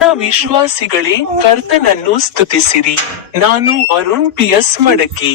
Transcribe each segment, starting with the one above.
ವಿಶ್ವಾಸಿಗಳೇ, ಕರ್ತನನ್ನು ಸ್ತುತಿಸಿರಿ. ನಾನು ಅರುಣ್ ಪಿಎಸ್ ಮಡಕಿ.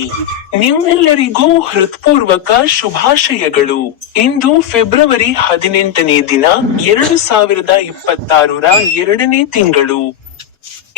ನಿಮ್ಮೆಲ್ಲರಿಗೂ ಹೃತ್ಪೂರ್ವಕ ಶುಭಾಶಯಗಳು. ಇಂದು ಫೆಬ್ರವರಿ 18ನೇ ದಿನ, 2026ರ 2ನೇ ತಿಂಗಳು.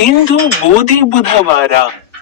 ಇಂದು ಬೋಧಿ ಬುಧವಾರ.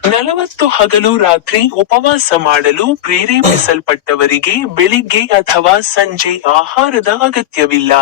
40 ಹಗಲು ರಾತ್ರಿ ಉಪವಾಸ ಮಾಡಲು ಪ್ರೇರೇಪಿಸಲ್ಪಟ್ಟವರಿಗೆ ಬೆಳಿಗ್ಗೆ ಅಥವಾ ಸಂಜೆ ಆಹಾರದ ಅಗತ್ಯವಿಲ್ಲ.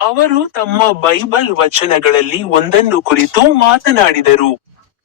ಅವರು ತಮ್ಮ ಬೈಬಲ್ ವಚನಗಳಲ್ಲಿ ಒಂದನ್ನು ಕುರಿತು ಮಾತನಾಡಿದರು.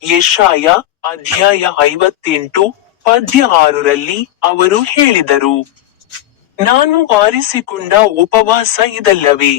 ಯೆಶಾಯ, ಅಧ್ಯಾಯ 58, ಪದ್ಯ 6ರಲ್ಲಿ ಅವರು ಹೇಳಿದರು, ನಾನು ಆರಿಸಿಕೊಂಡ ಉಪವಾಸ ಇದಲ್ಲವೇ?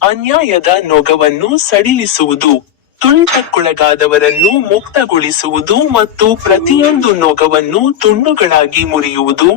ಅನ್ಯಾಯದ ನೊಗವನ್ನು ಸಡಿಲಿಸುವುದು, ತುಳಿತಕ್ಕೊಳಗಾದವರನ್ನು ಮುಕ್ತಗೊಳಿಸುವುದು ಮತ್ತು ಪ್ರತಿಯೊಂದು ನೊಗವನ್ನು ತುಂಡುಗಳಾಗಿ ಮುರಿಯುವುದು.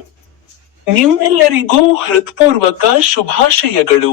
ನಿಮ್ಮೆಲ್ಲರಿಗೂ ಹೃತ್ಪೂರ್ವಕ ಶುಭಾಶಯಗಳು.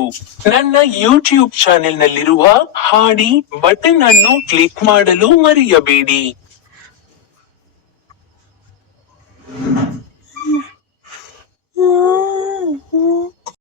ನನ್ನ ಯೂಟ್ಯೂಬ್ ಚಾನೆಲ್ನಲ್ಲಿರುವ ಹಾಡಿ ಬಟನ್ ಅನ್ನು ಕ್ಲಿಕ್ ಮಾಡಲು ಮರೆಯಬೇಡಿ.